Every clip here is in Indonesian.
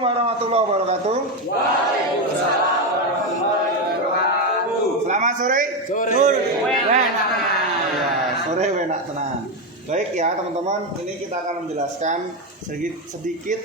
Warahmatullahi wabarakatuh. Waalaikumsalam warahmatullahi wabarakatuh. Selamat sore. Sore. Ya, sore enak tenang. Baik ya teman-teman, ini kita akan menjelaskan sedikit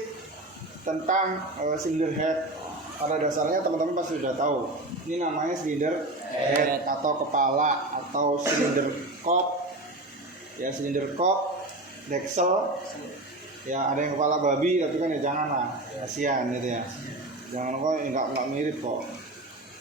tentang cylinder head. Pada dasarnya teman-teman pasti sudah tahu. Ini namanya cylinder head atau kepala atau cylinder cock. Ya, cylinder cock, deksel. Ya, ada yang kepala babi tapi kan ya jangan lah, kasihan gitu ya. Jangan kok enggak mirip kok.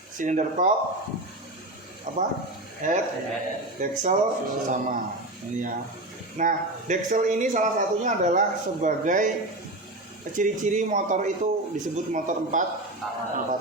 Cylinder cock apa? Head, deksel sama. Ini ya. Nah, deksel ini salah satunya adalah sebagai ciri-ciri motor itu disebut motor 4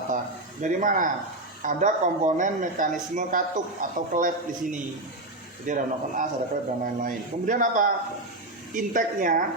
tak. Dari mana? Ada komponen mekanisme katup atau klep di sini. Jadi ada noken as, ada klep dan lain-lain. Kemudian apa? Intake-nya,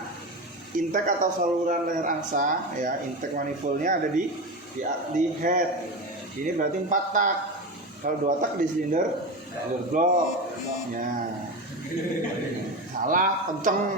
intake atau saluran leher angsa, ya, intake manifoldnya ada di head. Ini berarti 4 tak. Kalau 2 tak di silinder block. Ya. Salah, kenceng.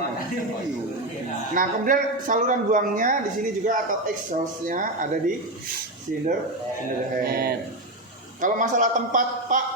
Nah, kemudian saluran buangnya di sini juga atau exhaustnya ada di silinder head. Kalau masalah tempat, Pak,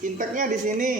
intake-nya di sini,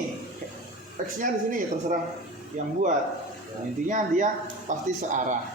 X-nya di sini, ya terserah yang buat. Intinya dia pasti searah.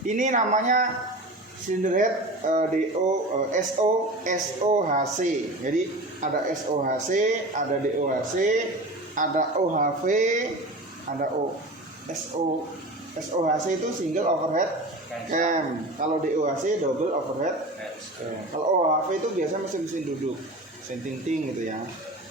Ini namanya cylinder head SOHC. Jadi ada SOHC, ada DOHC, ada OHV, ada SOHC itu single overhead cam. Kalau DOHC double overhead cam. Kalau OHV itu biasanya mesin duduk, senting-ting gitu ya.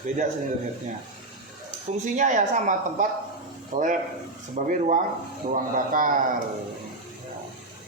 Beda cylinder headnya. Fungsinya ya sama, tempat klep sebagai ruang bakar.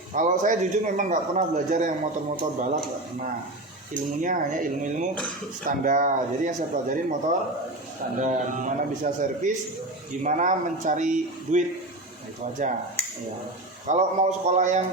Kalau saya jujur memang nggak pernah belajar yang motor-motor balap. Nah, ilmunya hanya ilmu-ilmu standar. Jadi yang saya pelajarin motor standar, gimana bisa servis, gimana mencari duit, itu aja. Ya. Kalau mau sekolah yang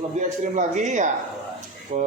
lebih ekstrim lagi ya ke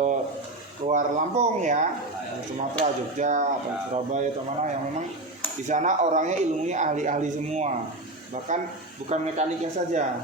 luar Lampung ya, Sumatera, Jogja, atau Surabaya atau mana yang memang di sana orangnya ilmunya ahli-ahli semua. Bahkan bukan mekaniknya saja,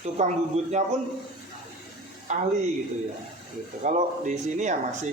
tukang bubutnya pun ahli gitu ya. Gitu. Kalau di sini ya masih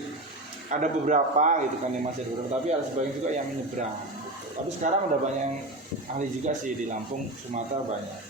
ada beberapa gitu kan yang masih ada beberapa, tapi ada sebagian juga yang menyeberang. Gitu. Tapi sekarang udah banyak yang ahli juga sih di Lampung, Sumatera banyak.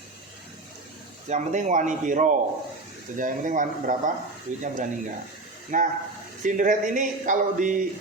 Yang penting wani piro. Gitu. Yang penting berapa duitnya berani enggak. Nah, cylinder head ini kalau di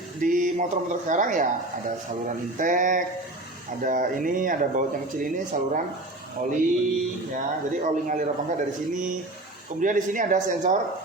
motor-motor sekarang ya ada saluran intake, ada baut yang kecil ini saluran oli ya. Jadi oli ngalir apa enggak dari sini. Kemudian di sini ada sensor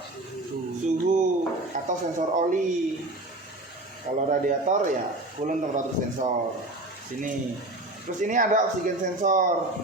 suhu atau sensor oli. Kalau radiator ya coolant temperatur sensor. Sini. Terus ini ada oksigen sensor.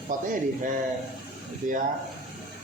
Tepatnya di head gitu ya.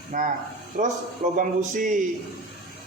Nah, terus lubang busi.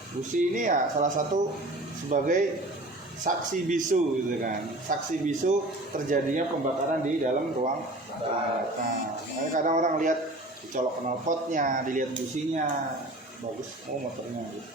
Busi ini ya salah satu sebagai saksi bisu gitu kan. Saksi bisu terjadinya pembakaran di dalam ruang bakar. Nah, makanya kadang orang lihat dicolok knalpotnya, dilihat businya, bagus motornya gitu.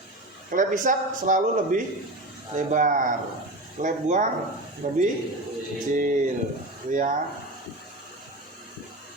Klep isap selalu lebih lebar, klep buang lebih kecil, gitu ya.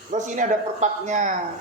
Terus ini ada pertaknya.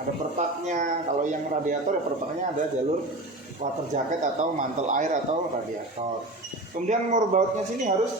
Ada pertaknya. Kalau yang radiator ya pertaknya ada jalur water jacket atau mantel air atau radiator. Kemudian mur bautnya sini harus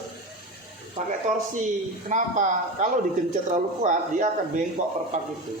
pakai torsi. Kenapa? Kalau digencet terlalu kuat dia akan bengkok perpak itu.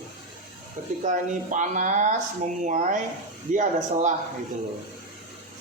Ketika ini panas memuai, dia ada selah gitu loh.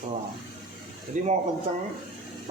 Selah. Jadi mau kenceng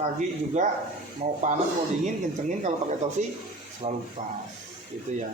pagi juga, mau panas mau dingin kencengin kalau pakai torsi selalu pas. Gitu ya.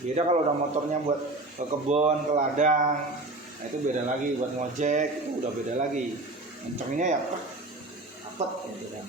Beda kalau udah motornya buat ke kebun, ke ladang. Nah, itu beda lagi, buat ngojek itu udah beda lagi. Kencenginnya ya apet gitu kan.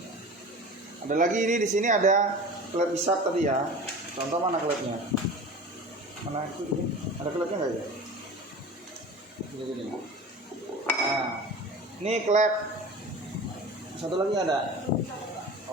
Ada lagi ini di sini ada klep isap tadi ya. Contoh mana klepnya? Mana itu? Ada klepnya nggak ya? Ini. Nah, ini klep. Satu lagi ada.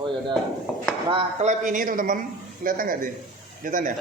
Oh ya udah. Nah, klep ini teman-teman, kelihatan nggak deh? Kelihatan ya?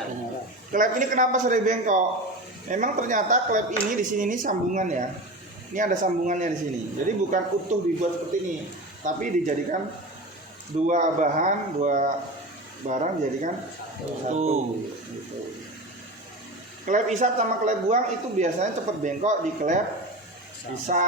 Klep ini kenapa sering bengkok? Memang ternyata klep ini di sini sambungan ya. Ini ada sambungannya di sini. Jadi bukan utuh dibuat seperti ini, tapi dijadikan dua barang dijadikan satu. Gitu. Klep isap sama klep buang itu biasanya cepat bengkok di klep Bisa.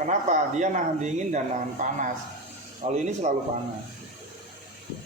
Kenapa? Dia nahan dingin dan nahan panas. Kalau ini selalu panas.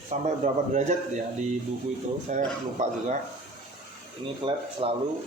Sampai berapa derajat ya di buku itu? Saya lupa juga. Ini klep selalu.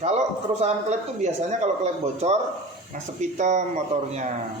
Kalau kerusakan klep tuh biasanya kalau klep bocor, ngasep hitam motornya.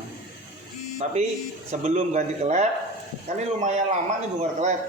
Tapi sebelum ganti klep, kan ini lumayan lama nih bongkar klep.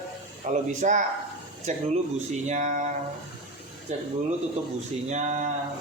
Kalau bisa cek dulu businya, cek dulu tutup businya,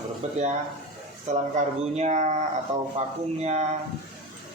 berbet ya. Setelan karbunya atau vakumnya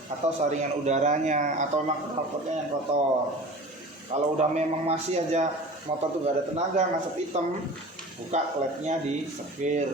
atau saringan udaranya atau memang knalpotnya yang kotor. Kalau udah memang masih aja motor tuh gak ada tenaga, ngasep hitam, buka klepnya di sekir.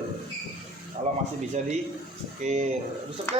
Kalau masih bisa di sekir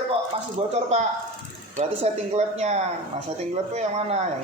kok masih bocor pak, berarti setting klepnya. Nah setting klepnya yang mana? Yang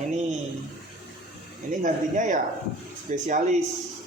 ini gantinya ya spesialis,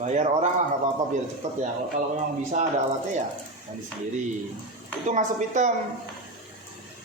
bayar orang lah, nggak apa-apa biar cepet ya. Kalau memang bisa ada alatnya ya ganti sendiri. Itu ngasep hitam.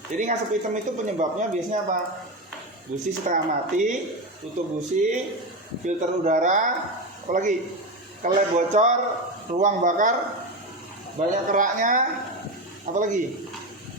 Jadi ngasep hitam itu penyebabnya biasanya apa? Busi setengah mati, tutup busi, filter udara, apalagi kelep bocor, ruang bakar banyak keraknya, apalagi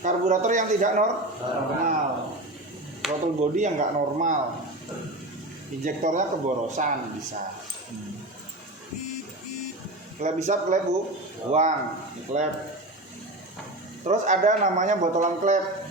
karburator yang tidak normal, throttle body yang nggak normal, injektornya keborosan bisa. Klep bisa klep buang, klep. Terus ada namanya botolan klep.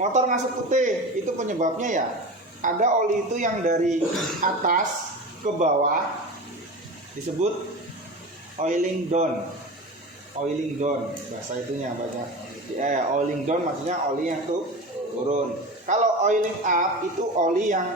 Motor ngasep putih itu penyebabnya ya ada oli itu yang dari atas ke bawah disebut oiling down. Oiling down bahasa itunya baca. Oiling down maksudnya oli yang tuh turun. Kalau oiling up itu oli yang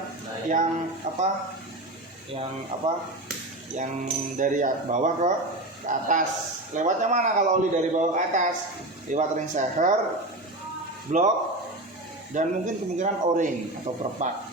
dari bawah ke atas. Lewatnya mana kalau oli dari bawah ke atas? Lewat ring seher, blok, dan mungkin kemungkinan o-ring atau perpak.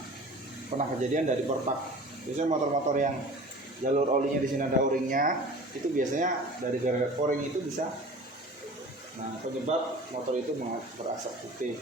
Pernah kejadian dari perpak. Biasanya motor-motor yang jalur olinya di sini ada o-ringnya, itu biasanya dari o-ring itu bisa. Nah, penyebab motor itu berasap putih.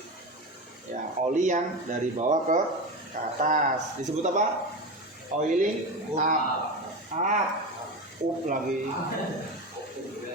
Ya, oli yang dari bawah ke atas disebut apa? Oiling up. Up lagi.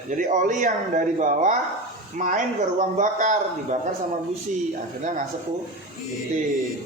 Jadi oli yang dari bawah main ke ruang bakar, dibakar sama busi, akhirnya ngasep putih.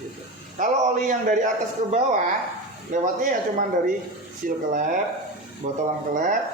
Gitu. Kalau oli yang dari atas ke bawah, lewatnya ya cuman dari seal kelep, botolan kelep,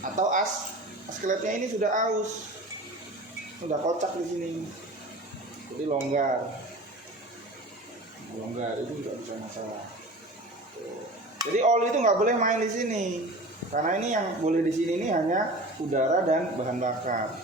atau as kelepnya ini sudah aus, sudah kocak di sini, jadi longgar itu tidak bisa masalah. Jadi oli itu nggak boleh main di sini. Karena ini yang boleh di sini ini hanya udara dan bahan bakar.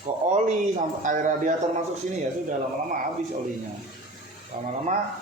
Kok oli sampai air radiator masuk sini ya sudah lama-lama habis olinya. Lama-lama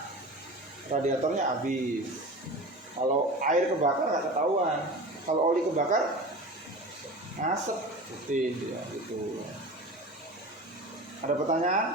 radiatornya habis. Kalau air kebakar nggak ketahuan. Kalau oli kebakar ngasep putih ya gitu. Ada pertanyaan?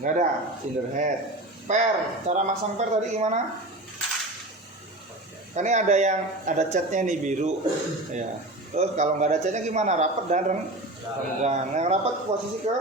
Nggak ada. Cylinder head. Per, cara masang per tadi gimana? Ini ada catnya nih biru, ya. Terus kalau nggak ada catnya gimana? Rapat dan renggang. Yang rapat posisi ke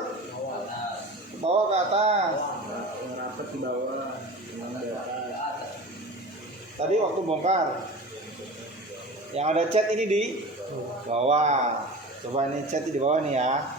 bawah ke atas. Yang rapat di bawah. Tadi waktu bongkar, yang ada cat ini di bawah. Coba ini cat di bawah nih ya.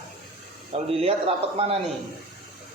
Kalau dilihat rapat mana nih?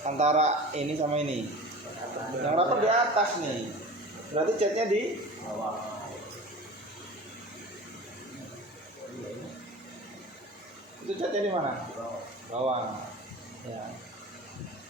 Antara ini sama ini. Yang rapat di atas nih. Berarti catnya di bawah. Itu catnya di mana? Bawah. Ya.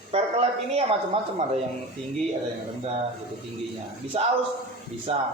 Per kelep ini ya macam-macam, ada yang tinggi, ada yang rendah, gitu tingginya. Bisa aus, bisa.